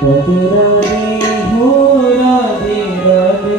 राधे राधे हो राधे राधे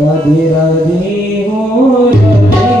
राधे राधे हो राधे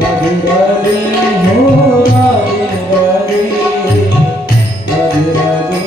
राधे राधे हो राधे राधे राधे राधे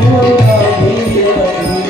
हो राधे राधे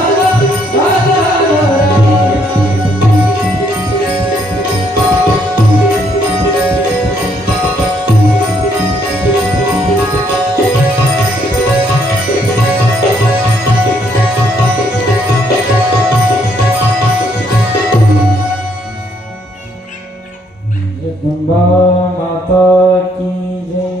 माता की जय।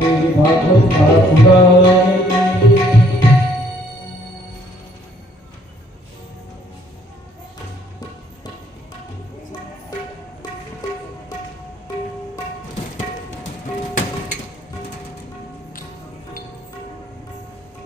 देवी भागवत ठाकुरान की।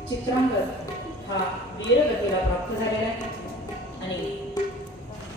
चित्रांगद हा वीरगतीला प्राप्त झालेला आहे आणि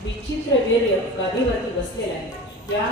विचित्र वीर्य गादीवरती बसलेला आहे। या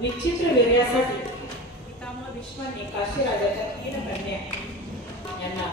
विचित्र वीर्यासाठी पितामह भीष्माने काशी राजाच्या 3 कन्या यांना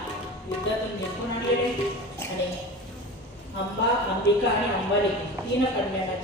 युद्धातून जिंकून आणलेले आणि अंबा, अंबिका आणि अंबालिका 3 कन्यांना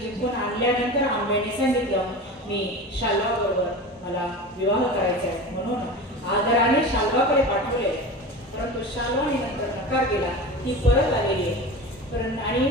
जिंकून आणल्यानंतर अंबेने सांगितलं, मी शाल्वाबरोबर मला विवाह करायचा आहे, म्हणून आदराने शाल्वाकडे पाठवले। परंतु शाल्वाने नंतर नकार दिला। ती परत आलेली आहे आणि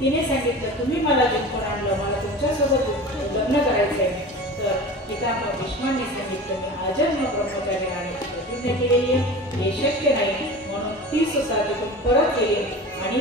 तिने सांगितलं, तुम्ही मला जिंकून आणलं, मला तुमच्यासोबत लग्न करायचं आहे। तर पितामह भीष्माने सांगितलं, मी आजन्म ब्रह्मचारी राहण्याची प्रतिज्ञा केलेली आहे, हे शक्य नाही, म्हणून ती सुद्धा तिथून परत गेली आणि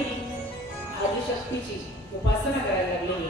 आदिशक्तीची उपासना करायला लागलेली।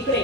इकडे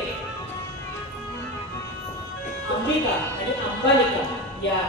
अंबिका आणि अंबालिका या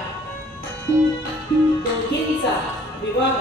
दोघींचा विवाह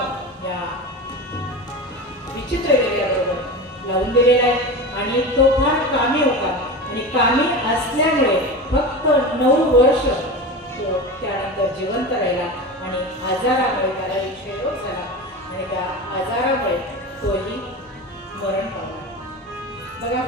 या विचित्र वीर्याबरोबर लावून दिलेला आहे आणि तो फार कामी होता आणि कामी असल्यामुळे फक्त 9 वर्ष तो त्यानंतर जिवंत राहिला आणि आजारामुळे त्याला क्षयरोग झाला आणि त्या आजारामुळे तोही मरण पावला। बघा,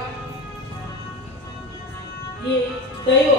हे दैव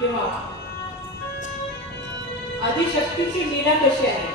किंवा आदिशक्तीची लीला कशी आहे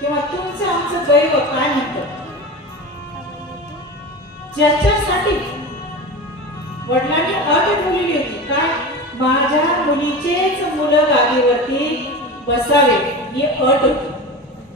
किंवा तुमचं आमचं दैव काय म्हणतं, ज्याच्यासाठी वडिलांनी अट ठेवलेली होती, काय, माझ्या मुलीचेच मुलं गादीवरती बसावे ही अट होती,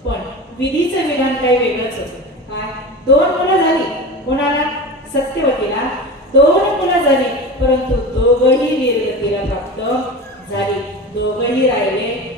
पण विधीचं विधान काही वेगळंच होतं। काय, 2 मुलं झाली, कोणाला, सत्यवतीला 2 मुलं झाली, परंतु दोघही वीरगतीला प्राप्त झाली, दोघही राहिले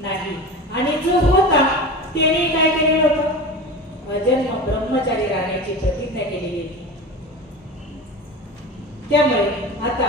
नाही आणि जो होता त्याने काय केलेलं होतं, अजन्म ब्रह्मचारी राहण्याची प्रतिज्ञा केलेली होती। त्यामुळे आता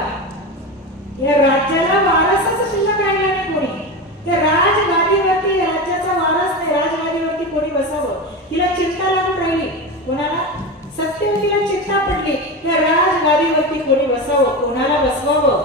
या राज्याला वारसच शिल्लक राहिला नाही कोणी, त्या राजगादीवरती राज्याचा वारस नाही, राजगादीवरती कोणी बसावं, तिला चिंता लागून राहिली, कोणाला, सत्यवतीला चिंता पडली, त्या राजगादीवरती कोणी बसावं, कोणाला बसवावं।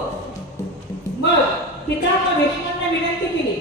मग पितामह भीष्मांना विनंती केली,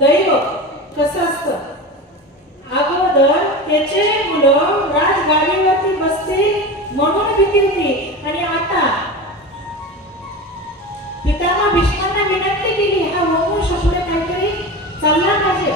दैव कसं असतं, अगोदर त्याचे मुलं राजगादीवरती बसतील म्हणून भीती होती आणि आता पितामह भीष्मांना विनंती केली, हा वंश पुढे काहीतरी चालला पाहिजे,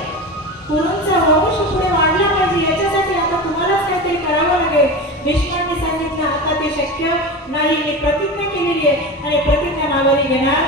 कुरूंचा वंश पुढे वाढला पाहिजे, याच्यासाठी आता तुम्हालाच काहीतरी करावं लागेल। भीष्मांनी सांगितलं, आता ते शक्य नाही, मी प्रतिज्ञा केलेली आहे आणि प्रतिज्ञा माघारी घेणार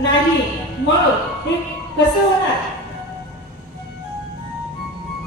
नाही, मग हे कसं होणार।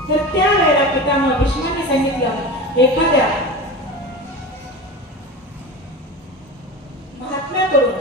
तर त्यावेळेला पितामह भीष्मांनी सांगितलं, एखाद्या महात्म्याकडून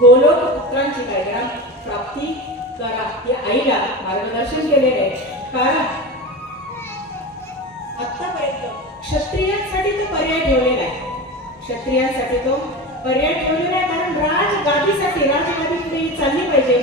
गोलोक पुत्रांची कायदा प्राप्ती करा, या आईला मार्गदर्शन केलेले आहे, कारण आतापर्यंत क्षत्रियांसाठी तो पर्याय ठेवलेला आहे, क्षत्रियांसाठी तो पर्याय ठेवलेला आहे, कारण राजगादीसाठी राजगादी पुढे चालली पाहिजे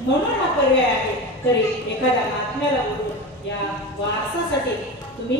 म्हणून हा पर्याय आहे। तरी एखाद्या महात्म्याला बोलून या वारसासाठी तुम्ही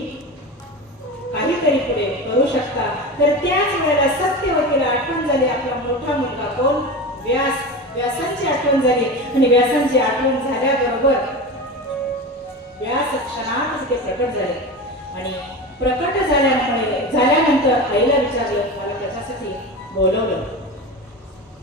काहीतरी पुढे करू शकता। तर त्याच वेळेला सत्यवतीला आठवण झाली, आपला मोठा मुलगा कोण, व्यास, व्यासांची आठवण झाली आणि व्यासांची आठवण झाल्याबरोबर व्यास क्षणात ते प्रकट झाले आणि प्रकट झाल्यानंतर आईला विचारलं, मला त्याच्यासाठी बोलवलं,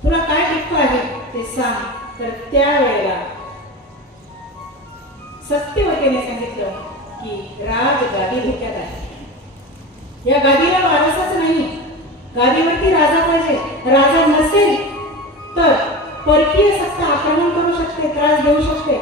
तुला काय दुःख आहे ते सांग। तर त्यावेळेला सत्यवतीने सांगितलं की राजगादी धोक्यात आहे, या गादीला वारसच नाही, गादीवरती राजा पाहिजे, राजा नसेल तर परकीय सत्ता आक्रमण करू शकते, त्रास देऊ शकते,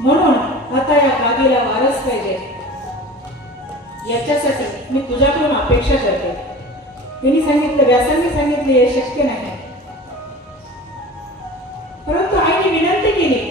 म्हणून आता या गादीला वारस पाहिजे, याच्यासाठी मी तुझ्याकडून अपेक्षा करते। त्यांनी सांगितलं, व्यासांनी सांगितले हे शक्य नाही, परंतु आईने विनंती केली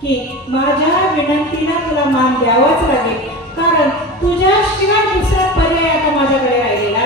की माझ्या विनंतीला तुला मान द्यावाच लागेल, कारण तुझ्याशिवाय दुसरा पर्याय आता माझ्याकडे राहिलेला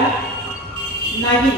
नाही।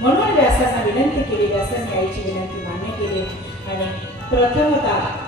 म्हणून व्यासांना विनंती केली. व्यासांनी आईची विनंती मान्य केली आणि प्रथमतः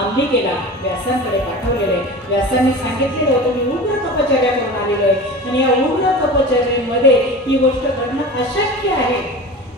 अंबिकेला व्यासांकडे पाठवलेले. व्यासांनी सांगितलेलं होतं मी उग्र तपश्चर्या करून आलेलो आहे आणि या उग्र तपश्चर्येमध्ये ही गोष्ट करणं अशक्य आहे.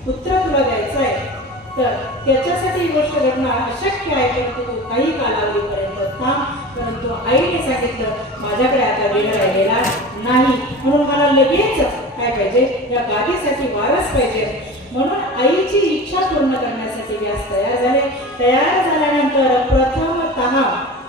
पुत्र तुला द्यायचा आहे तर त्याच्यासाठी ही गोष्ट करणं अशक्य आहे, परंतु तू काही कालावधीपर्यंत थांब. परंतु आईने सांगितलं माझ्याकडे आता वेळ राहिलेला नाही, म्हणून मला लगेच काय पाहिजे, या गादीसाठी वारस पाहिजे. म्हणून आईची इच्छा पूर्ण करण्यासाठी व्यास तयार झाले. तयार झाल्यानंतर प्रथमतः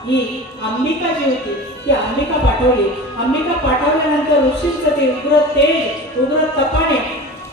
ही अंबिका जी होती ती अंबिका पाठवली. अंबिका पाठवल्यानंतर ऋषींचं ते उग्र तेज,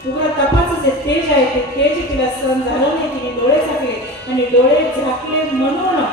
उग्र तपाचं जे तेज आहे ते तेज तिला सहन झालं नाही. तिने डोळे झाकले आणि डोळे झाकले म्हणून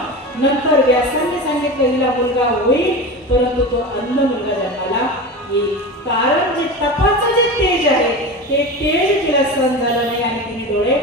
नंतर व्यासांनी सांगितलं हिला मुलगा होईल, परंतु तो अंध मुलगा जन्माला येईल. कारण जे तपाचं जे तेज आहे ते तेज तिला सहन झालं नाही आणि तिने डोळे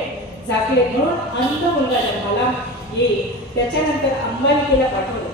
झाकले म्हणून अंध मुलगा जन्माला येईल. त्याच्यानंतर अंबालिकेला पाठवलं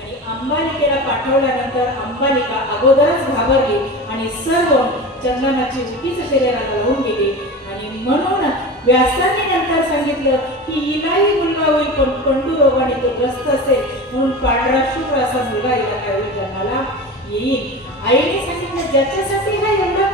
आणि अंबालिकेला पाठवल्यानंतर अंबालिका अगोदरच घाबरली आणि सर्व चंदनाची उकीच शरीराला लावून गेली. आणि म्हणून व्यासांनी नंतर सांगितलं की हिलाही मुलगा होईल, पण पंडू रोगाने तो ग्रस्त असेल म्हणून पांढरा शुभ्र असा मुलगा हिला काय होईल, जन्माला येईल. आईने सांगितलं ज्याच्यासाठी हा एवढा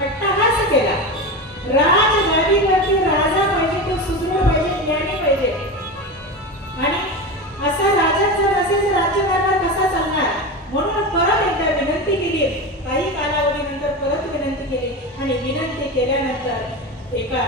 अट्टहास केला, राजगादीवरती राजा पाहिजे, तो सुदृढ पाहिजे, ज्ञानी पाहिजे. आणि असा राजा जर असेल तर राज्यकारभार कसा चालणार, म्हणून परत एकदा विनंती केली. काही कालावधीनंतर परत विनंती केली आणि विनंती केल्यानंतर एका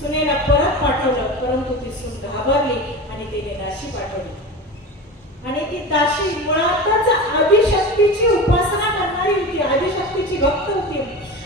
सुनेला परत पाठवलं, परंतु ती सून घाबरली आणि तिने दाशी पाठवली. आणि ती दाशी मुळातच आदिशक्तीची उपासना करणारी होती, आदिशक्तीची भक्त होती.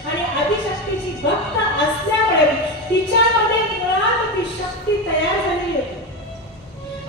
आणि आदिशक्तीची भक्त असल्यामुळे तिच्यामध्ये मुळात ती शक्ती तयार झालेली होती.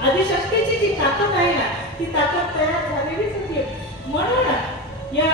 आदिशक्तीची जी ताकद आहे ना ती ताकद तयार झालेलीच होती. म्हणून या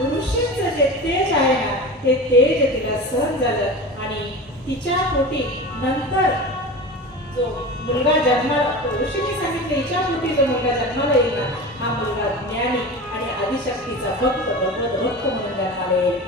ऋषींचं जे तेज आहे ना ते तेज तिला सहन झालं आणि तिच्या पोटी नंतर जो मुलगा जन्माला, ऋषींनी सांगितलं हिच्या पोटी जो मुलगा जन्माला येईल ना हा मुलगा ज्ञानी आणि आदिशक्तीचा भक्त, भगवत भक्त म्हणून जन्माला येईल.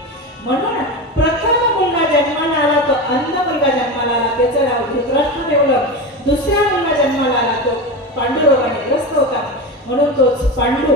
म्हणून प्रथम मुलगा जन्माला आला तो अंध मुलगा जन्माला आला, त्याचं नाव धृतराष्ट्र ठेवलं. दुसरा मुलगा जन्माला आला तो पांडुरोगाने ग्रस्त होता म्हणून तोच पांडू.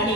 आणि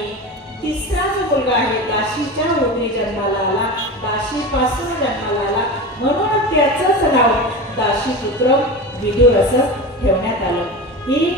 तिसरा जो मुलगा आहे दाशीच्या ओढणी जन्माला आला, दाशीपासून जन्माला आला म्हणून त्याचंच नाव दाशीपुत्र विदुर असं ठेवण्यात आलं. ही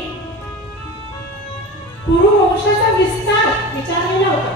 कुरुवंशाचा विस्तार विचारलेला होता.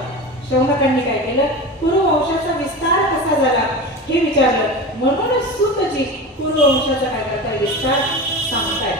शौनकांनी काय केलं, कुरुवंशाचा विस्तार कसा झाला हे विचारलं. म्हणून सूतजी कुरुवंशाचा काय करताय, विस्तार सांगताय.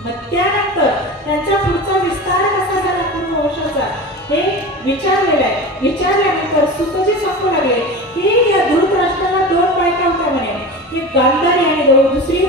मग त्यानंतर त्यांचा पुढचा विस्तार कसा झाला कुरुवंशाचा हे विचारलेलं आहे. विचारल्यानंतर सूतजी सांगू लागले की या धृतराष्ट्राला दोन बायका होत्या म्हणे, एक गांधारी आणि दुसरी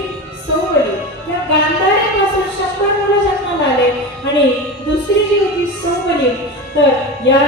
सौबली. या गांधारीपासून 100 मुलं जन्माला आले आणि दुसरी जी होती सौबली, तर या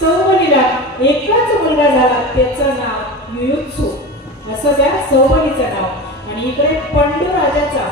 सौबलीला एकच मुलगा झाला, त्याचं नाव युयुत्सु असं त्या सौबलीचं नाव. आणि इकडे पंडू राजाचा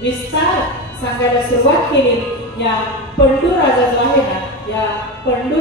विस्तार सांगायला सुरुवात केली. या पंडू राजा जो आहे ना, या पंडू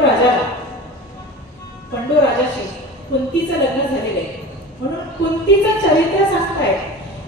राजाशी कुंतीचं लग्न झालेलं आहे. म्हणून कुंतीचं चरित्र सांगताय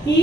की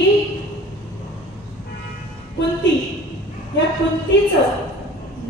कुंती, या कुंतीचं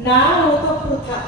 नाव होतं पृथा.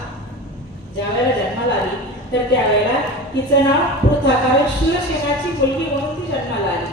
ज्या वेळेला जन्माला आली तर त्यावेळेला तिचं नाव पृथा, कारण शूरसेनाची मुलगी म्हणून ती जन्माला आली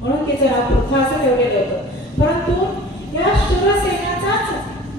म्हणून तिचं नाव पृथा असं ठेवलेलं होतं. परंतु या शूरसेनाचाच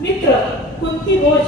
मित्र कुंतीभोज,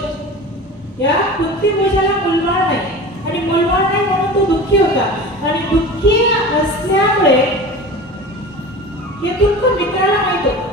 या कुंतीभोजाला मुलबाळ नाही आणि मुलबाळ नाही म्हणून तो दुःखी होता. आणि दुःखी असल्यामुळे हे दुःख मित्राला माहित होतं,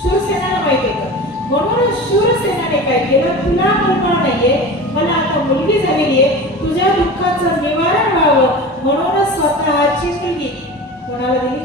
शूरसेनाला माहित होतं. म्हणून शूरसेनाने काय केलं, तुला मुलबाळ नाहीये, मला आता मुलगी झालेली आहे, तुझ्या दुःखाचं निवारण व्हावं म्हणून स्वतःची मुलगी कोणाला दिली,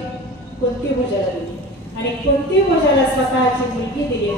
कुंतीभोजाला दिली. आणि कुंतीभोजाला स्वतःची मुलगी दिली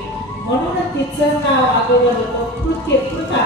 म्हणून तिचं नाव अगोदर होतं पृथा.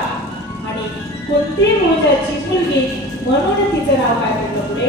आणि कुंतीभोजाची मुलगी म्हणून तिचं नाव काय पडलं पुढे,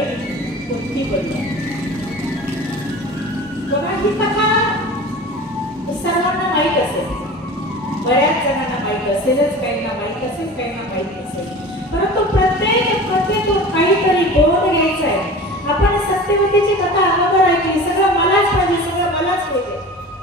कुंती पडलं. बघा ही कथा सर्वांना माहीत असेल, बऱ्याच जणांना माहीत असेलच, काहींना माहीत असेल, काहींना माहीत नसेल. परंतु प्रत्येक कथेतून काहीतरी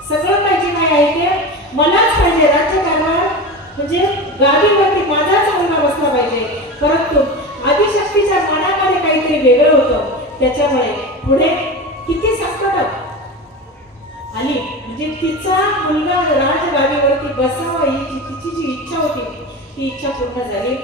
सगळं काही जे काही आहे ते मलाच पाहिजे, राज्यकारभार म्हणजे गादीवरती माझाच मुलगा बसला पाहिजे. परंतु आदिशक्तीच्या मनामध्ये काहीतरी वेगळं होतं. त्याच्यामुळे पुढे किती संकट आली, म्हणजे तिचा मुलगा राजगादीवरती बसावा ही तिची जी इच्छा होती ती इच्छा पूर्ण झाली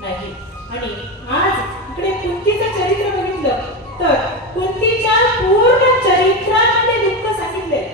नाही. आणि आज इकडे कुंतीचं चरित्र बघितलं तर कुंतीच्या पूर्ण चरित्रामध्ये दुःख सांगितलंय.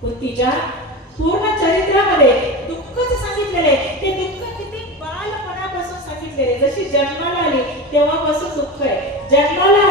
कुंतीच्या पूर्ण चरित्रामध्ये दुःखच सांगितलेलं आहे. ते दुःख किती बालपणापासून सांगितलेले. जशी जन्माला आली तेव्हापासून दुःख आहे. जन्माला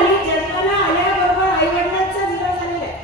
आल्याबरोबर आई वडिलांचा विरह झालेला आहे.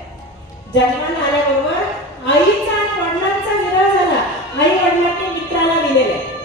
जन्माला आल्याबरोबर आईचा आणि वडिलांचा विरह झाला. आई वडिलांनी मित्राला दिलेला आहे.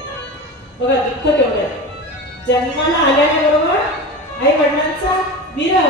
बघा दुःख केवढं आहे. जन्माला आल्याबरोबर आई वडिलांचा विरह,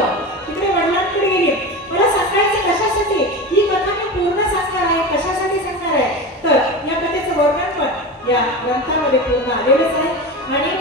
तिकडे वडिलांकडे गेली. मला सांगायचं कशासाठी, ही कथा मी पूर्ण सांगणार आहे. कशासाठी सांगणार आहे तर या कथेचं वर्णन पण या ग्रंथामध्ये पूर्ण आलेलंच आहे. आणि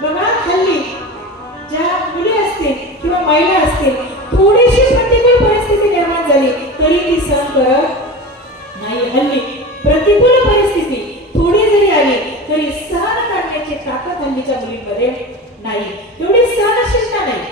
बघा हल्ली ज्या मुली असतील किंवा महिला असतील, थोडीशी प्रतिकूल परिस्थिती निर्माण झाली तरी ती सहन करत नाही. हल्ली प्रतिकूल परिस्थिती थोडी जरी आली तरी सहन करण्याची ताकद हल्लीच्या मुलींमध्ये नाही. तेवढी सहनशीलता नाही,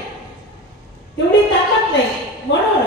तेवढी ताकद नाही. म्हणून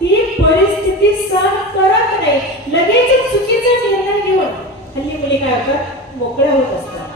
ती परिस्थिती सहन करत नाही. लगेच चुकीचा निर्णय घेऊन हल्ली मुली काय होतात, मोकळ्या होत असतात.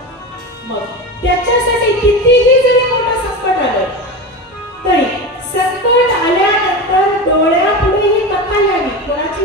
मग त्याच्यासाठी कितीही जरी मोठं संकट आलं तरी संकट आल्यानंतर डोळ्यापुढे ही कथा यावी. कोणाची,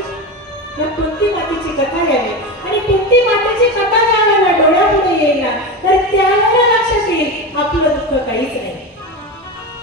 या कुंती मातेची कथा यावी. आणि कुंती मातेची कथा ज्यावेळेला डोळ्यापुढे येईल ना तर त्यावेळेला लक्षात येईल आपलं दुःख काहीच नाही.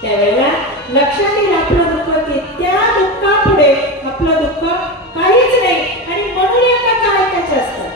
त्यावेळेला लक्षात येईल आपलं दुःख की त्या दुःखापुढे आपलं दुःख काहीच नाही. आणि म्हणून या कथा ऐकायच्या असतात.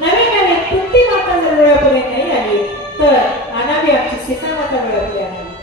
नवे कुंती माता जर डोळ्यापुढे नाही आली तर आणावी आमची सीता माता डोळ्यापुढे आणावी.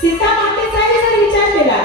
सीता मातेचाही जर विचार केला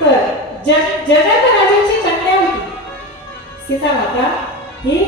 तर जनक राजाची कन्या होती. सीता माता ही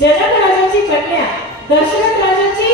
जनक राजाची कन्या, दशरथ राजाची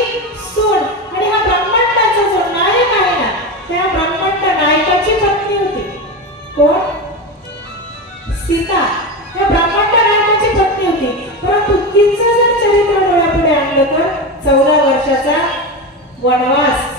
सून. आणि हा ब्रह्मांडाचा जो नायक आहे ना त्या ब्रह्मांड नायकाची पत्नी होती. कोण, सीता या ब्रह्मांड नायकाची पत्नी होती. परंतु तिचं जर चरित्र डोळ्यापुढे आणलं तर 14 वर्षाचा वनवास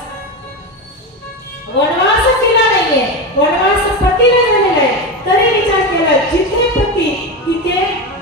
तिला नाहीये, वनवास पतीला झालेला आहे. तरी विचार केला जिथे पती तिथे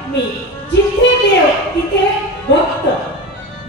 मी, जिथे देव तिथे भक्त.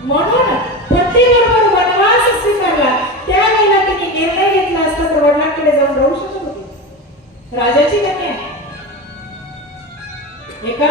म्हणून पतीबरोबर वनवास स्वीकारला. त्यावेळेला तिने निर्णय घेतला असता तर वडिलांकडे जाऊन राहू शकत होती. राजाची कन्या, एका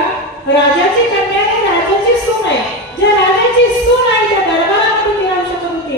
राजाची कन्या आणि राजाची सून आहे. ज्या राजाची सून आहे त्या दरबारामध्ये ती राहू शकत होती.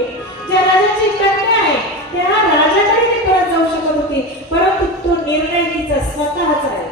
ज्या राजाची कन्या आहे त्या राजाकडे ती परत जाऊ शकत होती. परंतु तो निर्णय तिचा स्वतःचा आहे.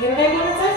निर्णय कोणाचा,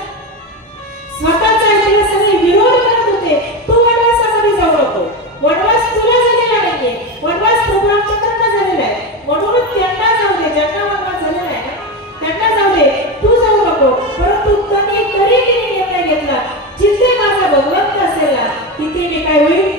स्वतःचा आहे. तिला सगळे विरोध करत होते. तू वनवासामध्ये जाऊ नको, वनवास तुला झालेला नाहीये, वनवास प्रभू रामचंद्रांना झालेला आहे. म्हणून त्यांना जाऊ दे, ज्यांना वनवास झालेला आहे ना त्यांना जाऊ दे, तू जाऊ नको. परंतु तरी तिने निर्णय घेतला जिथे माझा भगवंत असेल ना तिथे मी काय होईल,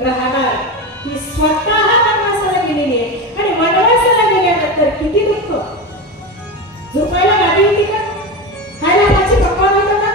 राहणार. ती स्वतः वनवासाला गेलेली आहे. आणि वनवासाला गेल्यानंतर किती दुःख. झोपायला गादी होती का, खायला माझे पकवान होतं का,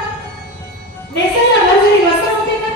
नेसायला घरजरी वस्त्र होते का,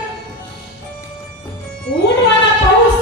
ऊन वारा पाऊस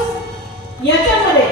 याच्यामध्ये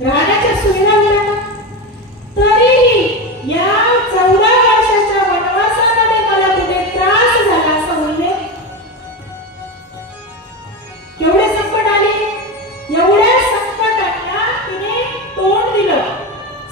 राहण्याच्या सुविधा होत्या का. तरीही या 14 वर्षाच्या वनवासामध्ये मला कुठे त्रास झाला असा उल्लेख. केवढे संकट आले, एवढ्या संकटांना तिने तोंड दिलं.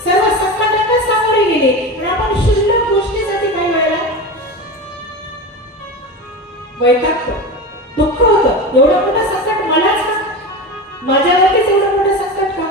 सर्व संकटांना सामोरे गेले. आणि आपण शुल्लक गोष्टीसाठी काही वेळेला वैतागतो, दुःख होतं. एवढं मोठं संकट मलाच का, माझ्यावरतीच एवढं मोठं संकट का.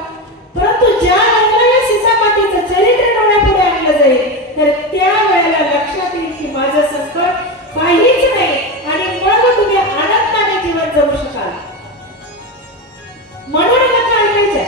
परंतु ज्या वेळेला सीता मातेचं चरित्र डोळ्यापुढे आणलं जाईल तर त्या वेळेला लक्षात येईल की माझं संकट काहीच नाही. आणि मग तुम्ही आनंदाने जीवन जगू शकाल. म्हणून कथा ऐकायच्या.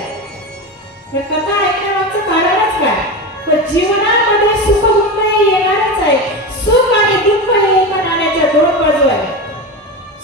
कथा ऐकण्यामागचं कारणच काय, तर जीवनामध्ये सुख दुःख हे येणारच आहे. सुख आणि दुःख हे एका नाण्याच्या 2 बाजू आहेत.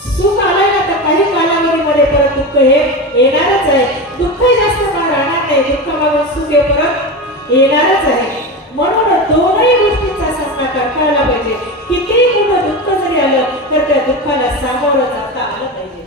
सुख आलं ना तर काही कालावधीमध्ये परत दुःख हे येणारच आहे. दुःख जास्त काळ राहणार नाही, दुःखामागून सुख हे परत येणारच आहे. म्हणून दोनही गोष्टींचा सामना करता आला पाहिजे. कितीही मोठं दुःख जरी आलं तर त्या दुःखाला सामोरं जाता आलं पाहिजे.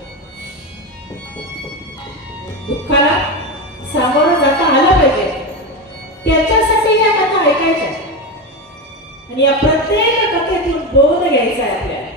दुःखाला सामोरं जाता आलं पाहिजे. त्याच्यासाठी या कथा ऐकायच्या आणि या प्रत्येक कथेतून बोध घ्यायचा आहे आपल्याला.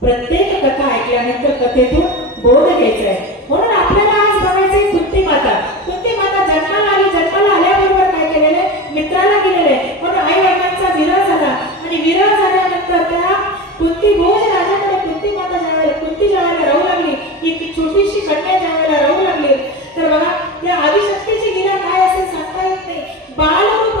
प्रत्येक कथा ऐकल्यानंतर कथेतून बोध घ्यायचा आहे. म्हणून आपल्याला आज बघायचंय कुंती माता. कुंती माता जन्माला आली. जन्माला आल्याबरोबर काय केलेलं आहे? मित्राला गेलेले. म्हणून आई वडिलांचा विरह झाला आणि विरह झाल्यानंतर त्या कुंती भोज राजाकडे कुंती माता कुंती ज्यावेळेला राहू लागली, की छोटीशी कन्या ज्यावेळेला राहू लागली, तर बघा या आदिशक्तीची लीला काय असेल सांगता येत नाही. बालरूप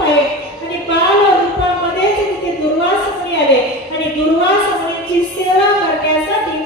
आहे आणि बालरूपामध्येच तिथे दुर्वास मुनी आले आणि दुर्वास मुनींची सेवा करण्यासाठी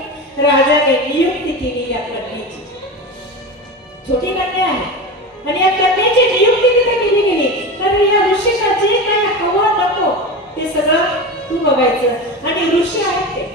राजाने नियुक्ती केली या कन्येची. छोटी कन्या आहे आणि या कन्येची नियुक्ती तिथे केली गेली. तर या ऋषीला जे काय हवं नको ते सगळं तू बघायचं आणि ऋषी आहेत ते.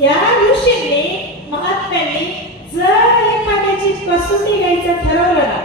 या ऋषींनी महात्म्यांनी जर एखाद्याची कसोटी घ्यायचं ठरवलं ना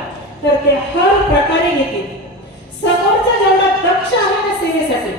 तर ते हर प्रकारे घेतील. समोरचा जेवढा दक्ष आहे ना सेवेसाठी,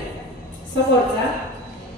समोरचा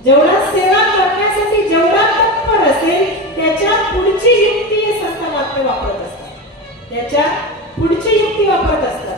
जेवढा सेवा करण्यासाठी जेवढा तत्पर असेल त्याच्या पुढची युक्ती हे संत महात्मे वापरत असतात. त्याच्या पुढची युक्ती वापरत असतात.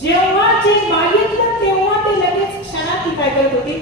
जेव्हा जे मागितलं तेव्हा ते लगेच क्षणात ती काय करत होती?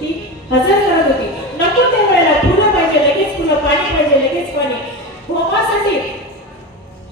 ती हजर करत होती. नको त्या वेळेला फुलं पाहिजे लगेच फुलं, पाणी पाहिजे लगेच पाणी. होमासाठी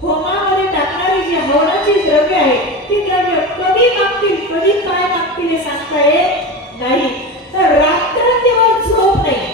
होमामध्ये टाकणारी जी हवनाची द्रव्य आहे ती द्रव्य कधी मागतील, कधी काय मागतील हे सांगता येत नाही. तर रात्रंदिवस झोप नाही.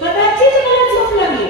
कदाचित मला झोप लागली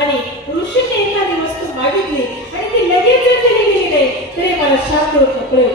आणि ऋषीने एखादी वस्तू मागितली आणि ती लगेच जर दिली गेली नाही तरी मला शांत होते.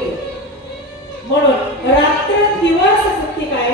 म्हणून रात्रंदिवस ती काय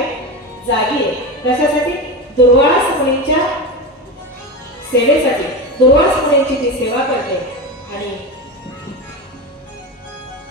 जागी आहे. कशासाठी? दुर्वास मुनींच्या सेवेसाठी. दुर्वास मुनींची ती सेवा करते आणि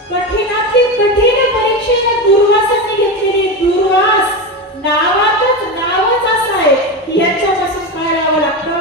कठीणातील कठीण परीक्षेला दुर्वासांनी घेतलेली. दुर्वास नावच असं आहे की यांच्यापासून काय राहावं लागतं?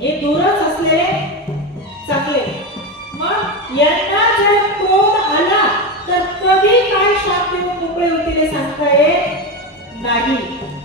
हे दूरच असलेले चांगले. मग यांना जर क्रोध आला तर कधी काय शाप देऊन मोकळे होतील हे सांगता येत नाही.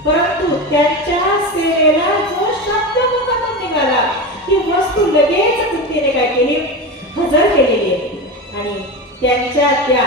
परंतु त्यांच्या सेवेला जो शब्द मुखातून निघाला ती वस्तू लगेच कुंतीने काय केली? हजर केलेली आहे. आणि त्यांच्या त्या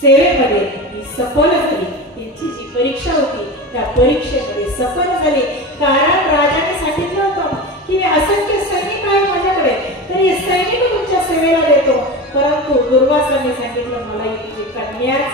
सेवेमध्ये ती सफल झाली. त्यांची जी परीक्षा होती त्या परीक्षेमध्ये सफल झाली. कारण राजाने सांगितलं होतं की मी असंख्य सैनिक आहे माझ्याकडे, तरी सैनिक तुमच्या सेवेला देतो. परंतु दुर्वासाने सांगितलं मला ही कन्याच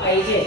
पाहिजे.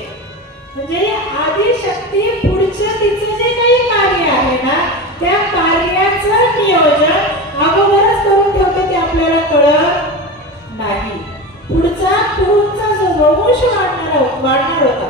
म्हणजे आदिशक्ती पुढचं तिचं जे काही कार्य आहे ना त्या कार्याचं नियोजन अगोदरच करून ठेवते. ते आपल्याला कळत नाही. पुढचा जो वंश वाढणार होता,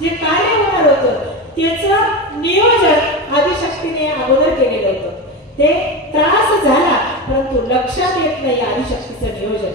जे कार्य होणार होतं त्याचं नियोजन आदिशक्तीने अगोदर केलेलं होतं. ते त्रास झाला परंतु लक्षात येत नाही आदिशक्तीचं नियोजन.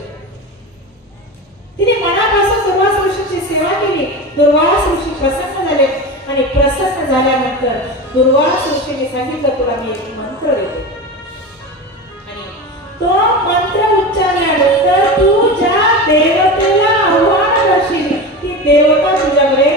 तिने मनापासून दुर्वास ऋषीची सेवा केली. दुर्वास ऋषी प्रसन्न झाले आणि प्रसन्न झाल्यानंतर दुर्वास ऋषीने सांगितलं तुला मी एक मंत्र देतो आणि तो मंत्र उच्चारल्यानंतर तू ज्या देवतेला आव्हान करशील ती देवता तुझ्याकडे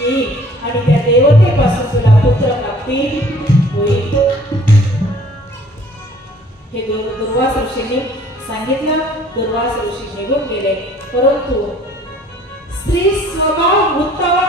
येईल आणि त्या देवतेपासून तुला पुत्र प्राप्ती होईल. हे दुर्वास ऋषीने सांगितलं. दुर्वास ऋषी निघून गेले. परंतु स्त्री स्वभाव वृत्तावान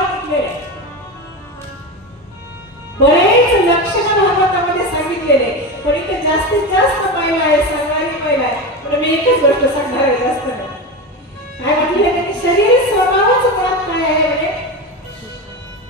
बरेच लक्षण भागवतामध्ये सांगितलेले, पण इथे जास्तीत जास्त महिला आहे, सांगणारी महिला आहे. पण मी एकच गोष्ट सांगणार आहे, जास्त नाही. काय म्हटलं त्यांनी? शरीर स्वभावच मुळात काय आहे म्हणजे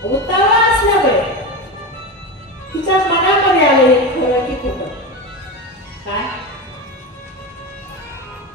उतावा असल्यामुळे तिच्या मनामध्ये आले खरं की खोटं. काय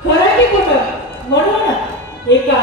खरं की खोटं? म्हणून एका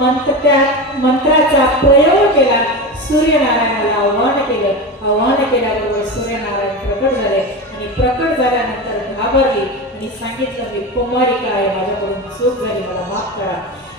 मंत्राचा प्रयोग केला. सूर्यनारायणाला आव्हान केलं. आव्हान केल्याबरोबर सूर्यनारायण प्रकट झाले आणि प्रकट झाल्यानंतर घाबरली आणि सांगितलं मी कुमारिका आहे, माझ्याकडून चूक झाली, मला माफ करा.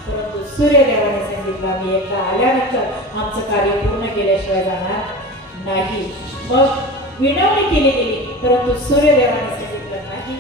परंतु सूर्यदेवाने सांगितलं मी एकदा आल्यानंतर आमचं कार्य पूर्ण केल्याशिवाय जाणार नाही. मग विनवणी केली गेली परंतु सूर्यदेवाने सांगितलं नाही,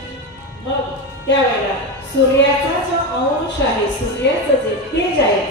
मग त्यावेळेला सूर्याचा जो अंश आहे, सूर्याचं जे तेज आहे,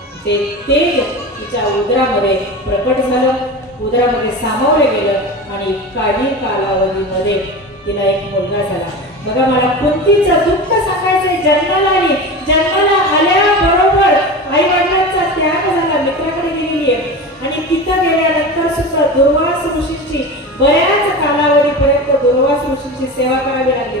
ते तेज तिच्या उदरामध्ये प्रकट झालं, उदरामध्ये सामावले गेलं आणि काही कालावधीमध्ये तिला एक मुलगा झाला. बघा, मला कुंतीचं दुःख सांगायचंय. जन्माला आली, जन्माला आल्याबरोबर आई वडिलांचा त्याग झाला, मित्राकडे गेलेली आहे आणि तिथं गेल्यानंतर सुद्धा दुर्वास ऋषींची बऱ्याच कालावधीपर्यंत दुर्वास ऋषींची सेवा करावी लागली.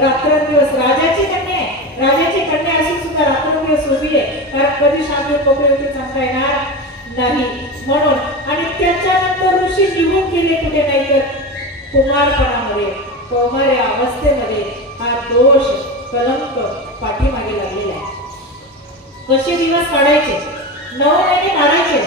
रात्रंदिवस राजाची कन्या आहे, राजाची कन्या असून सुद्धा रात्रंदिवस उभी आहे, कारण कधी शांती मोकळी होती सांगता येणार नाही म्हणून. आणि त्याच्यानंतर ऋषी निघून गेले कुठे, नाही तर कुमारपणामध्ये, कौमार्य अवस्थेमध्ये हा दोष, कलंक पाठीमागे लागलेला आहे. कसे दिवस काढायचे? 9 महिने काढायचे.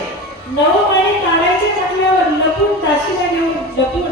9 महिने काढायचे म्हटल्यावर लपून, दाशीला घेऊन लपून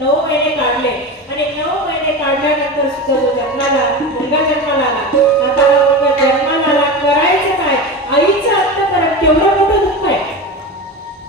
9 महिने काढले आणि 9 महिने काढल्यानंतर सुद्धा जो जन्माला मुलगा जन्माला आला. आता मुलगा जन्माला आला, करायचं काय? आईचं अंतःकरण केवढं मोठं दुःख आहे,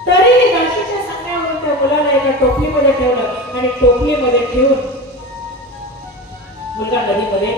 तरी दाशीच्या सांगण्यावरून त्या मुलाला एका टोपलीमध्ये ठेवलं आणि टोपलीमध्ये ठेवून मुलगा नदीमध्ये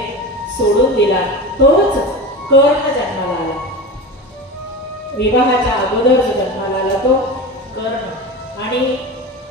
सोडून दिला. तोच कर्ण जन्माला आला. विवाहाच्या अगोदर जो जन्माला आला तो कर्ण. आणि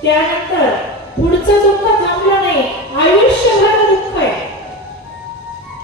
त्यानंतर पुढचं दुःख थांबलं नाही, आयुष्यभर दुःख आहे.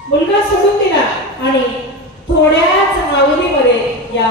मुलगा सोडून दिला आणि थोड्याच माऊलीमध्ये या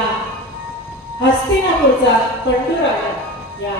हस्तिनापूरचा पांडुराजा, या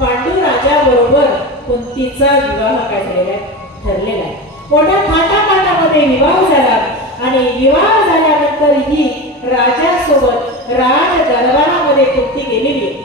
पांडुराजाबरोबर कुंतीचा विवाह काय झालेला आहे, ठरलेला आहे. मोठ्या थाटामाटामध्ये विवाह झाला आणि विवाह झाल्यानंतर ही राजासोबत राज दरबारामध्ये कुंती गेलेली आहे.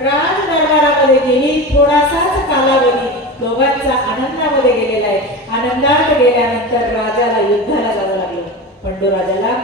राज दरबारामध्ये गेली, थोडासाच कालावधी दोघांचा आनंदामध्ये गेलेला आहे. आनंदात गेल्यानंतर राजाला युद्धाला जावं लागलं. पांडुराजाला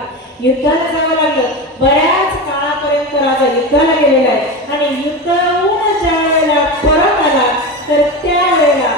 युद्धाला जावं लागलं. बऱ्याच काळापर्यंत राजा युद्धाला गेलेला आहे आणि युद्धाहून ज्या वेळेला परत आला तर त्यावेळेला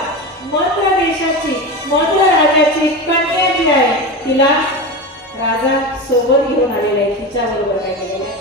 मद्र देशाची, मद्र राजाची कन्या जी आहे तिला राजा सोबत घेऊन आलेला आहे. तिच्या बरोबर काय केलेलं आहे,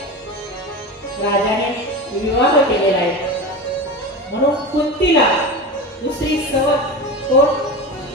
राजाने विवाह केलेला आहे. म्हणून कुंतीला दुसरी सवत कोण,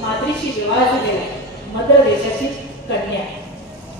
माद्रीशी विवाह झालेला आहे, मद्र देशाची कन्या.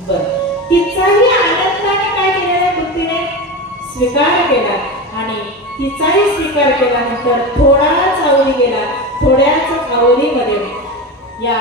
बर, तिचाही आनंदाने काय केलेला आहे, कुंतीने स्वीकार केला आणि तिचाही स्वीकार केल्यानंतर थोडाच अवधी गेला. थोड्याच अवधीमध्ये या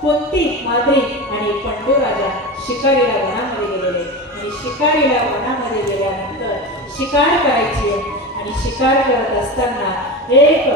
कुंती, माद्री आणि पांडुराजा शिकारीला वनामध्ये गेलेले आणि शिकारीला वनामध्ये गेल्यानंतर शिकार करायची आणि शिकार करत असताना एक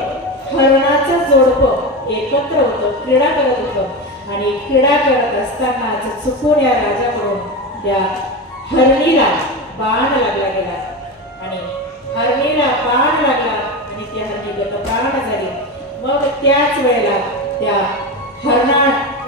हरणाचं जोडपं एकत्र होतं, क्रीडा करत होतं आणि क्रीडा करत असताना चुकून या राजाकडून त्या हरणीला बाण लागला गेला आणि हरणीला बाण लागला आणि त्या हरणी गतप्राण झाली. मग त्याच वेळेला त्या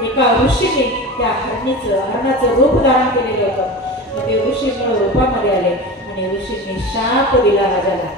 एका ऋषीने त्या हरणाचं रूप धारण केलेलं होतं. मग ते ऋषी रूपामध्ये आले आणि ऋषीने शाप दिला राजाला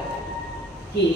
की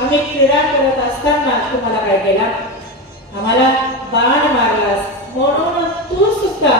आम्ही क्रीडा करत असताना तुम्हाला काय केला, आम्हाला बाण मारलास, म्हणून तू सुद्धा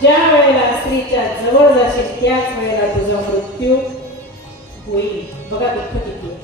ज्या वेळेला स्त्रीच्या जवळ जाशील त्याच वेळेला तुझा मृत्यू होईल. बघा दुःख किती.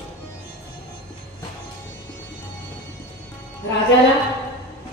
राजाला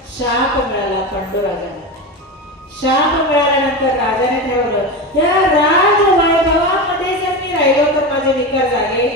शाप मिळाला, पांडुराजाला शाप मिळाल्यानंतर राजाने ठरवलं त्या राजवैभवामध्ये जर मी राहिलो तर माझे विकार जागे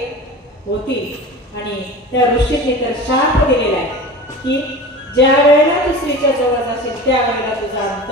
होतील. आणि त्या ऋषीने तर शाप दिलेला आहे की ज्या वेळेला तू स्त्रीच्या जवळ जाशील त्या वेळेला तुझा अंत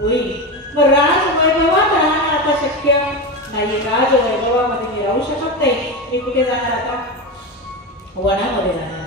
होईल. मग राजवैभवात राहणं आता शक्य नाही. राजवैभवामध्ये मी राहू शकत नाही. मी कुठे जाणार आता, वनामध्ये जाणार.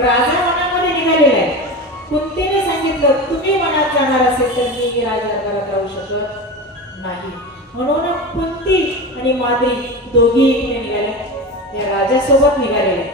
राजा वनामध्ये निघालेला आहे. कुंतीने सांगितलं तुम्ही वनात जाणार असेल तर मी राजदरबारात राहू शकत नाही. म्हणून कुंती आणि माद्री दोघी इकडे निघाल्या, या राजासोबत निघालेल्या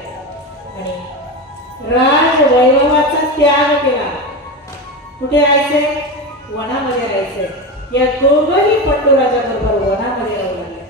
आणि राजवैभवाचा त्याग केला. कुठे राहायचंय, वनामध्ये राहायचंय. या दोघही पांडुराजा बरोबर वनामध्ये राहू लागले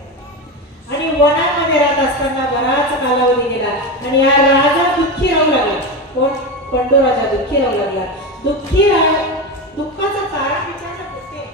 आणि वनामध्ये राहत असताना बराच कालावधी गेला आणि हा राजा दुःखी राहू लागला. कोण, पांडुराजा दुःखी राहू लागला. दुःखाचं कारण विचारलं होते,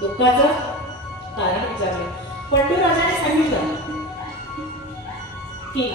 दुःखाचं कारण विचारले. पांडुराजाने सांगितलं की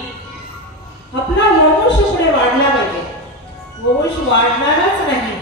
आपला वंश पुढे वाढला पाहिजे. वंश वाढणारच नाही.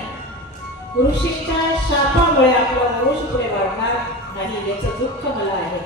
ऋषींच्या शापामुळे आपला वंश पुढे वाढणार नाही याचं दुःख मला आहे.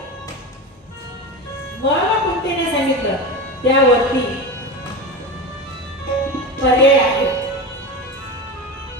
मला कुंतीने सांगितलं त्यावरती पर्याय आहे.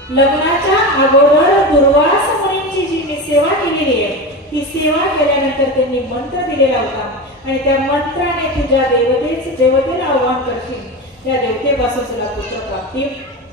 लग्नाच्या अगोदर दुर्वास मुनींची जी मी सेवा केलेली आहे ती सेवा केल्यानंतर त्यांनी मंत्र दिलेला होता आणि त्या मंत्राने तुझ्या देवतेला आव्हान करशील त्या देवतेपासून तुला पुत्र प्राप्ती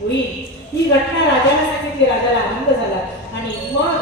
होईल. ही घटना राजाला सांगितली. राजाला आनंद झाला आणि मग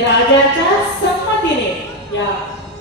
राजाच्या संमतीने या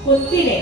कुंतीने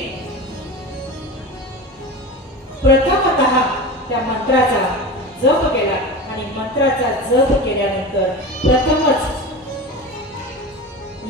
प्रथमतः त्या मंत्राचा जप केला आणि मंत्राचा जप केल्यानंतर प्रथमच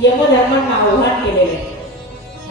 यमधर्मांना आव्हान केलेले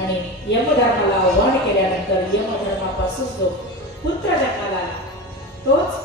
आणि यमधर्माला आव्हान केल्यानंतर यमधर्मापासून जो पुत्र जन्माला आला तोच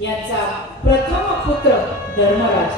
यांचा प्रथम पुत्र धर्मराज.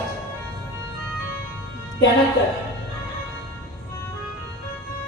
त्यानंतर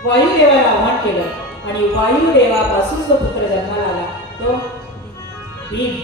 वायुदेवाला आव्हान केलं आणि वायुदेवापासून जो पुत्र जन्माला आला तो भीम.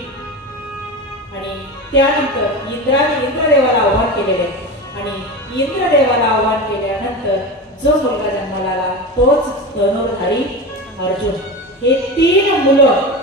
आणि त्यानंतर इंद्रदेवाला आव्हान केलेले आणि इंद्रदेवाला आव्हान केल्यानंतर जो मुलगा जन्माला आला तोच धनुर्धारी अर्जुन. हे 3 मुलं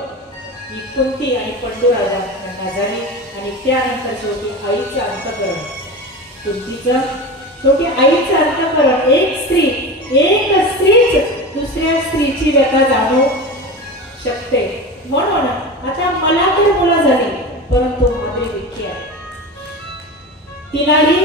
कुंती आणि पंडूराजा यांना झाली आणि त्यानंतर शेवटी आईचं अंतःकरण. कुंतीचं शेवटी आईचं अंतःकरण. एक स्त्रीच दुसऱ्या स्त्रीची व्यथा जाणू शकते. म्हणून आता मला तर मुलं झाली परंतु माझी दुःखी आहे. तिलाही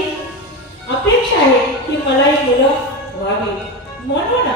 अपेक्षा आहे की मलाही मुलं व्हावी. म्हणून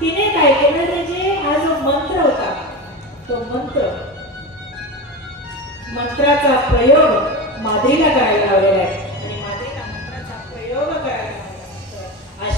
तिने काय केलं म्हणजे हा जो मंत्र होता तो मंत्राचा प्रयोग माद्रीला करायला लावलेला आहे आणि माद्रीला मंत्राचा प्रयोग करायला लावल्यानंतर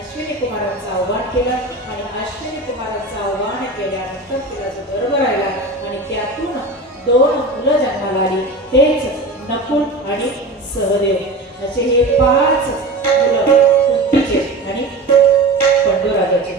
अश्विनी कुमारांचं आव्हान केलं आणि अश्विनी कुमारांचं आव्हान केल्यानंतर तिला जो गर्भ राहिला आणि त्यातून 2 मुलं जन्माला आली. तेच नकुल आणि सहदेव असे हे 5 मुलं कुंतीचे आणि पंडूराजाचे.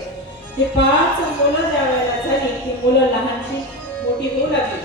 हे 5 मुलं ज्या वेळेला झाली ती मुलं लहानची मोठी होऊ लागली.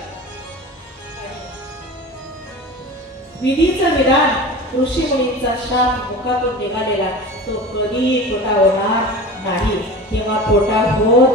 विधीचं विधान ऋषी मुनींचा शाप मुखातून निघालेला तो कधीही खोटा होणार नाही किंवा खोटा होत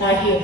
नाही.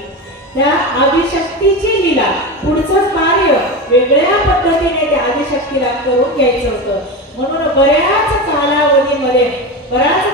त्या आदिशक्तीची लीला पुढचं कार्य वेगळ्या पद्धतीने त्या आदिशक्तीला करून घ्यायचं होतं. म्हणून बराच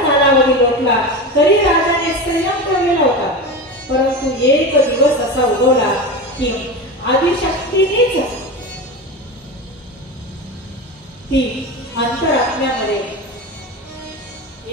कालावधी लोटला तरी राजाने संयम ठेवलेला होता. परंतु एक दिवस असा उगवला की आदिशक्तीनेच ती अंतरात्म्यामध्ये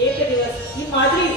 एक दिवस ही माद्री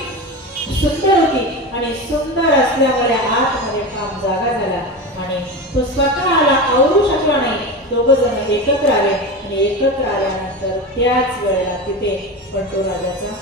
सुंदर होती आणि सुंदर असल्यामुळे आतमध्ये काम जागा झाला आणि तो स्वतःला आवरू शकला नाही. 2 जण एकत्र आले आणि एकत्र आल्यानंतर त्याच वेळेला तिथे पंडूराजाचा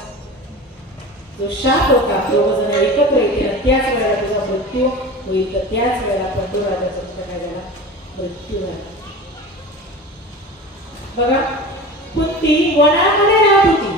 जो शाप होता 2 जण एकत्र येतील त्याच वेळेला तुझा मृत्यू होईल तर त्याच वेळेला पंडूराजाचा मृत्यू झाला. बघा कुंती वनामध्ये राहत होती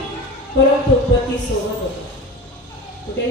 परंतु पती सोबत होता. कुठे?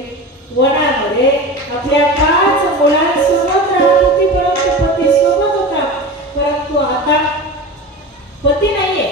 वनामध्ये आपल्या 5 मुलांसोबत राहत होती परंतु पती सोबत होता. परंतु आता पती नाहीये.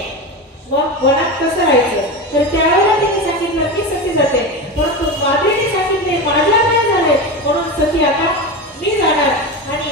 मग वनात कसं राहायचं? तर त्यावेळेला तिने सांगितलं की सती जाते. परंतु माद्रीने सांगितले माझ्या काय झालंय म्हणून सती आता मी जाणार आणि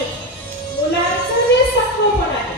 मुलांचं जे संगोपन आहे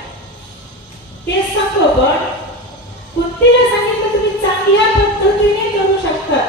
ते संगोपन कुंतीला सांगितलं तुम्ही चांगल्या पद्धतीने करू शकता.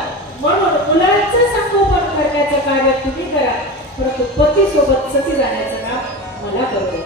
म्हणून मुलांचं संगोपन करण्याचं कार्य तुम्ही करा परंतु पती सोबत सती जाण्याचं काम मला करू दे.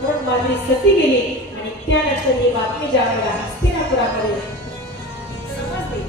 म्हणून माद्री सती गेली आणि त्यानंतर ही बातमी ज्या वेळेला हस्तिनापुरामध्ये समजली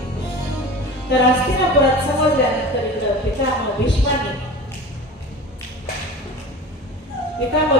तर हस्तिनापुरात समजल्यानंतर इकडं पितामह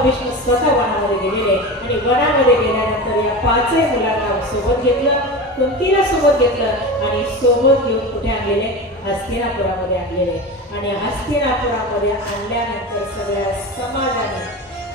भीष्म स्वतः वनामध्ये गेलेले आणि वनामध्ये गेल्यानंतर या 5ही मुलांना सोबत घेतलं. कुंतीला सोबत घेतलं आणि सोबत घेऊन कुठे आणलेले? हस्तिनापुरामध्ये आणलेले. आणि हस्तिनापुरामध्ये आणल्यानंतर सगळ्या समाजाने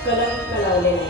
कलंक लावलेला.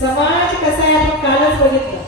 समाज कसा आहे आपण कालच बघितलं.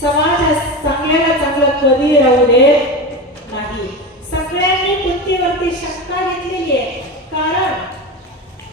समाज चांगल्याला चांगलं कधी राहू देत नाही. सगळ्यांनी कुंतीवरती शंका घेतलेली आहे. कारण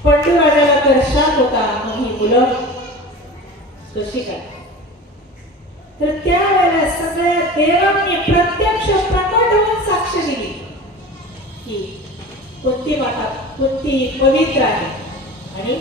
पंडूराजाला तर शाप होता, मग ही मुलं कशी काय? तर त्यावेळेला सगळ्या देवांनी प्रत्यक्ष प्रकट होऊन साक्ष दिली की कुंती माता कुंती पवित्र आहे आणि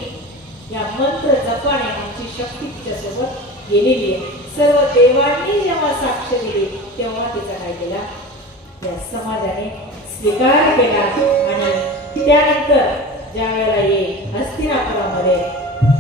या मंत्र जपाने आमची शक्ती तिच्या सोबत गेलेली आहे. सर्व देवांनी जेव्हा साक्ष दिली तेव्हा तिचा काय केला, या समाजाने स्वीकार केला. आणि त्यानंतर ज्या वेळेला ये हस्तिनापुरामध्ये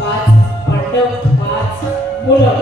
5 पांडव 5 मुलं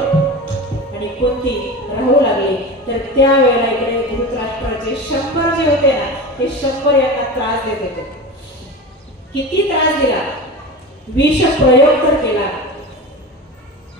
आणि कुंती राहू लागली, तर त्यावेळेला इकडे धृतराष्ट्राचे 100 जे होते ना, ते 100 यांना त्रास देत होते. किती त्रास दिला, विष प्रयोग तर केला,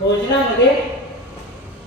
भोजनामध्ये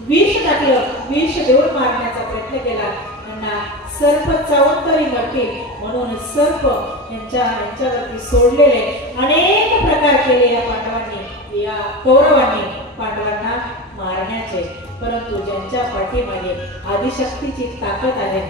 विष टाकलं, विष देऊन मारण्याचा प्रयत्न केला. त्यांना सर्प चावून तरी मरतील म्हणून सर्प यांच्यावरती सोडलेले अनेक प्रकार केले या पांडवांनी, या कौरवांनी पांडवांना मारण्याचे. परंतु ज्यांच्या पाठीमागे आदिशक्तीची ताकद आहे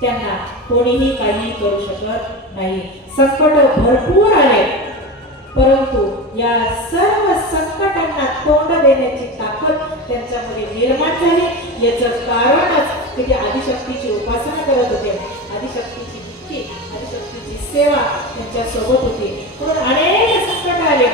त्यांना कोणीही काही करू शकत नाही. संकट भरपूर आले, परंतु या सर्व संकटांना तोंड देण्याची ताकद त्यांच्यामध्ये निर्माण झाली. याचं कारणच ते आदिशक्तीची उपासना करत होते, आदिशक्तीची भक्ती, आदिशक्तीची सेवा त्यांच्या सोबत होती. म्हणून अनेक संकट आले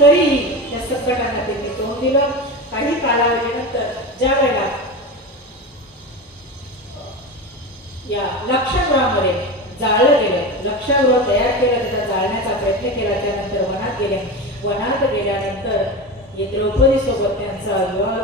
तरी त्या संकटांना त्यांनी तोंड दिलं. काही कालावधीनंतर ज्या वेळेला या लक्षगृहामध्ये जाळलं गेलं, लक्षगृह तयार केलं, त्याचा जाळण्याचा प्रयत्न केला. त्यानंतर वनात गेले. वनात गेल्यानंतर हे द्रौपदी सोबत त्यांचा विवाह,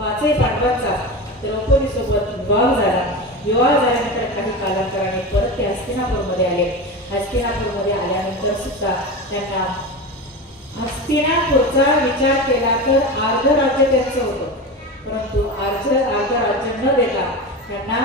5 पांडवांचा द्रौपदी सोबत विवाह झाला. विवाह झाल्यानंतर काही कालांतराने परत ते हस्तिनापूरमध्ये आले. हस्तिनापूरमध्ये आल्यानंतर सुद्धा त्यांना हस्तिनापूरचा विचार केला तर अर्ध राज्य त्यांचं होतं, परंतु अर्ध राज्य न देता त्यांना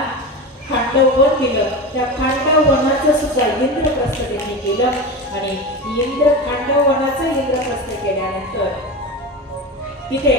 खांडव वन दिलं. त्या खांडव वनाचं सुद्धा इंद्रप्रस्थ त्यांनी केलं. आणि खांडव वनाचं इंद्रप्रस्थ केल्यानंतर तिथे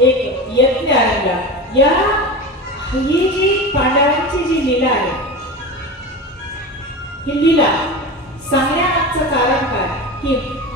एक यज्ञ आरंभला. ही जी पांडवांची जी लीला आहे, ही लीला सांगण्याचं कारण काय की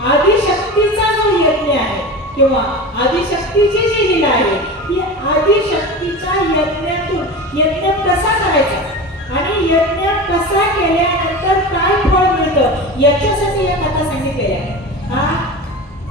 आदिशक्तीचा जो यज्ञ आहे किंवा आदिशक्तीची जी लीला आहे, ही आदिशक्तीच्या यज्ञातून यज्ञ कसा करायचा आणि यज्ञ कसा केल्यानंतर काय फळ मिळतं याच्यासाठी या कथा सांगितलेल्या आहे. हा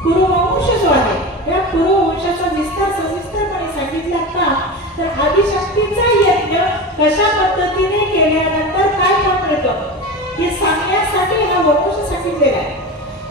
कुरुवंश जो आहे, या कुरुवंशाचा विस्तार सविस्तरपणे सांगितला का, तर आदिशक्तीचा यज्ञ कशा पद्धतीने केल्यानंतर काय फळ मिळतं हे सांगण्यासाठी हा वंश सांगितलेला आहे.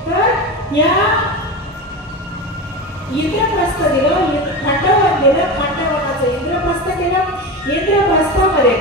तर या इंद्रप्रस्थ दिलं, खांडवन दिलं, खांडवनाचं इंद्रप्रस्थ केलं. इंद्रप्रस्थामध्ये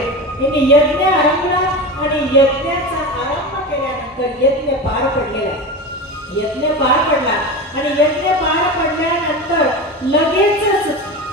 यांनी यज्ञ आरंभला आणि यज्ञाचा आरंभ केल्यानंतर यज्ञ पार पडलेला. यज्ञ पार पडला आणि यज्ञ पार पडल्यानंतर लगेचच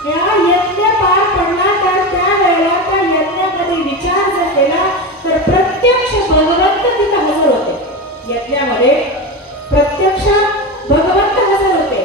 या यज्ञ पार पडला. तर त्यावेळेला त्या यज्ञामध्ये विचार जर केला तर प्रत्यक्ष भगवंत तिथे हजर होते. यज्ञामध्ये प्रत्यक्ष भगवंत हजर होते,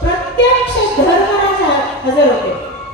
प्रत्यक्ष धर्मराज हजर होते.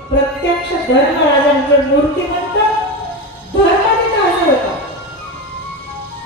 प्रत्यक्ष धर्मराजा म्हणजे मूर्तिमंत धर्म तिथे हजर होता.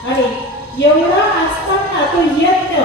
आणि एवढा असताना तो यज्ञ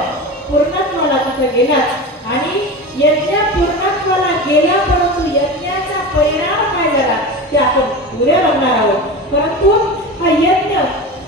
पूर्णत्वाला तिथे गेलाच आणि यज्ञ पूर्णत्वाला गेला, परंतु यज्ञाचा परिणाम काय झाला ते आपण पुढे बघणार आहोत. परंतु हा यज्ञ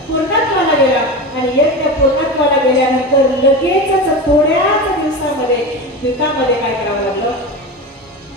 पूर्णत्वाला गेला आणि यज्ञ पूर्णत्वाला गेल्यानंतर लगेचच थोड्याच दिवसामध्ये युद्धामध्ये काय करावं लागलं,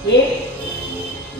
हे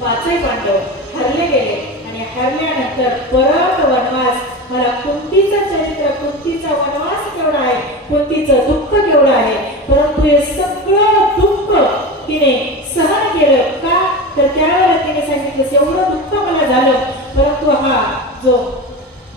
5 पांडव हरले गेले. आणि हरल्यानंतर परत वनवास. मला कुंतीचं चरित्र, कुंतीचा वनवास केवढा आहे, कुंतीचं दुःख केवढं आहे, परंतु हे सगळं दुःख तिने सहन केलं का, तर त्यावेळेला तिने सांगितलं एवढं दुःख मला झालं, परंतु हा जो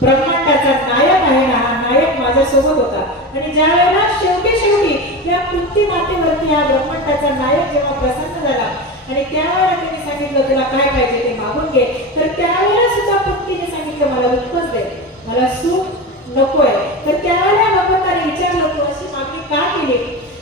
ब्रह्मांडाचा नायक आहे ना, हा नायक माझ्यासोबत होता. आणि ज्या वेळेला शेवटी या कुंती मातेवरती हा ब्रह्मांडाचा नायक जेव्हा प्रसन्न झाला आणि त्यावेळेला तिने सांगितलं तुला काय पाहिजे ते मागून घे, तर त्यावेळेला सुद्धा कुंतीने सांगितलं मला दुःखच दे, मला सुख नकोय. तर त्यावेळेला भगवंताने विचारलं तू अशी मागणी का केली,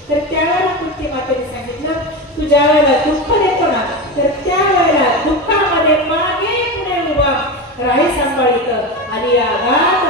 तर त्यावेळेला कुंती मातेने सांगितलं तू ज्या वेळेला दुःख देतो ना, तर त्यावेळेला दुःखामध्ये मागे पुढे उभा राही सांभाळीत आणि आघात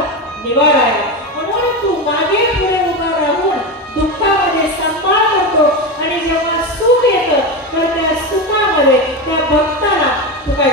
निवाराय. म्हणून तू मागे पुढे उभा राहून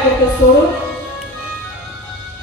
करतो, सोडून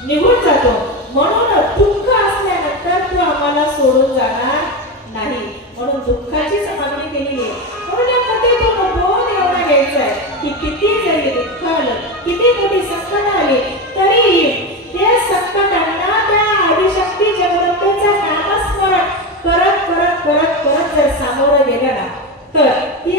निघून जातो. म्हणून दुःख असल्यानंतर तू आम्हाला सोडून जाणार नाही, म्हणून दुःखाचीच मागणी केलेली आहे. म्हणून या कथेतून बोध एवढा घ्यायचा आहे की किती जरी दुःख आलं, किती मोठी संकट आली, तरी त्या संकटांना त्या आदिशक्ती जगदंबेचं नामस्मरण करत करत करत करत जर सामोरं गेलं ना, तर ती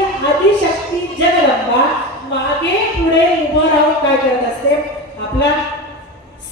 आदिशक्ती जगदंबा मागे पुढे उभं राहून काय करत असते, आपला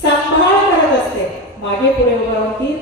सांभाळ करत असते. मागे पुढे उभं राहून ती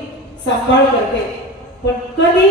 सांभाळ करते. पण कधी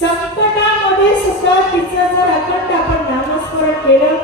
संकटामध्ये सुद्धा तिचं जर अखंड आपण नामस्मरण केलं,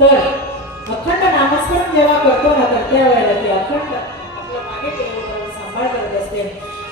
तर अखंड नामस्मरण जेव्हा करतो ना, तर त्यावेळेला ती अखंड आपल्या मागे पुढे उभं राहून सांभाळ करत असते.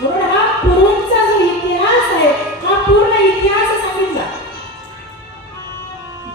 म्हणून हा पूर्वीचा जो इतिहास आहे, हा पूर्ण इतिहास सांगितला.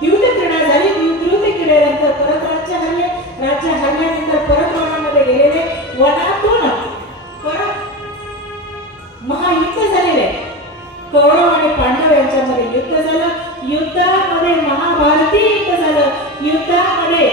द्यूत क्रीडा झाली, द्यूत क्रीडेनंतर परत राज्य हरले, राज्य हरल्यानंतर परत वनामध्ये गेलेले, वनातून परत महायुद्ध झालेले, कौरव आणि पांडव यांच्यामध्ये युद्ध झालं. युद्धामध्ये महाभारती युद्ध झालं. युद्धामध्ये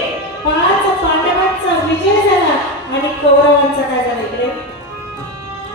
5 पांडवांचा विजय झाला आणि कौरवांचा काय झाला, इकडे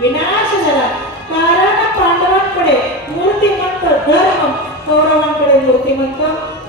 विनाश झाला. कारण पांडवांकडे मूर्तिमंत धर्म, कौरवांकडे मूर्तिमंत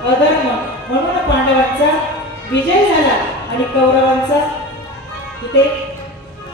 अधर्म. म्हणून पांडवांचा विजय झाला आणि कौरवांचा इथे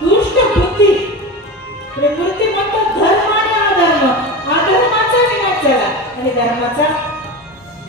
दुष्ट बुद्धी, मूर्तिमंत धर्म आणि अधर्म, अधर्माचा विनाश झाला आणि धर्माचा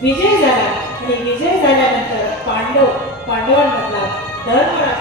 विजय झाला. आणि विजय झाल्यानंतर पांडवांमधला धर्मराजा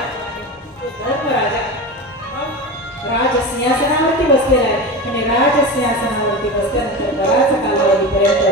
राज सिंहासनावरती बसलेला आहे आणि राज सिंहासनावरती बसल्यानंतर बराच कालावधीपर्यंत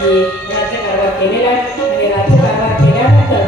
हे राज्यकारभार केलेला आहे. आणि राज्यकारभार केल्यानंतर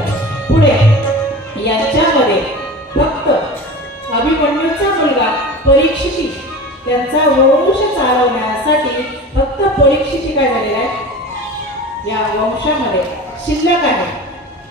पुढे यांच्यामध्ये फक्त अभिमन्यूचा मुलगा परीक्षिती, त्यांचा वंश चालवण्यासाठी फक्त परीक्षिती काय झालेला आहे, या वंशामध्ये शिल्लक आहे.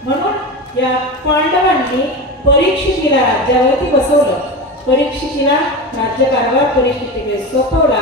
म्हणून या पांडवांनी परीक्षितीला राज्यावरती बसवलं. परीक्षितीला राज्यकारभार परीक्षितीकडे सोपवला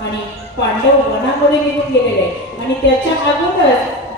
आणि पांडव वनामध्ये निघून गेलेले. आणि त्याच्या अगोदर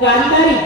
गांधारी,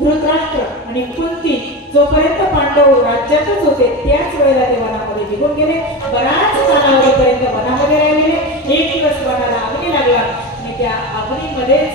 धृतराष्ट्र आणि कुंती जोपर्यंत पांडव राज्यातच होते, त्याच वेळेला ते वनामध्ये निघून गेले. बराच कालावधीपर्यंत वनामध्ये राहिलेले. एक दिवस वनाला अग्नी लागला आणि त्या अग्नीमध्येच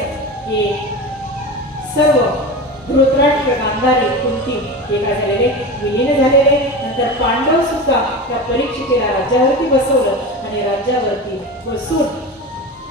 हे सर्व धृतराष्ट्र, गांधारी, कुंती हे काय झालेले, विलीन झालेले. नंतर पांडव सुद्धा त्या परीक्षितीला राज्यावरती बसवलं आणि राज्यावरती बसून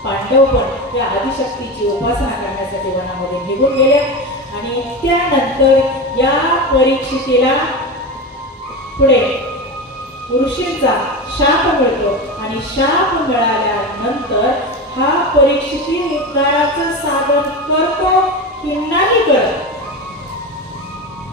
पांडव पण त्या आदिशक्तीची उपासना करण्यासाठी वनामध्ये निघून गेले. आणि त्यानंतर या परीक्षितीला पुढे ऋषींचा शाप मिळतो आणि शाप मिळाल्यानंतर हा परीक्षिती उद्धाराचं साधन करतो की नाही करत.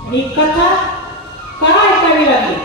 आणि कथा का ऐकावी लागली,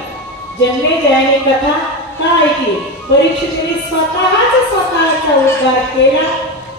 जन्मेजयाने कथा का ऐकली, परीक्षितीने स्वतःचा उद्धार केला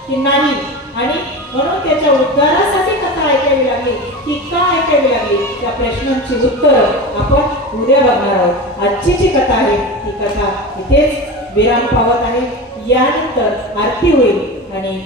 की नाही, आणि म्हणून त्याच्या उद्धारासाठी कथा ऐकावी लागली की का ऐकावी लागली, त्या प्रश्नांची उत्तर आपण उद्या बघणार आहोत. आजची जी कथा आहे ती कथा इथेच विराम पावत आहे. यानंतर आरती होईल आणि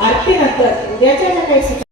आरतीनंतर उद्याच्या ज्या काही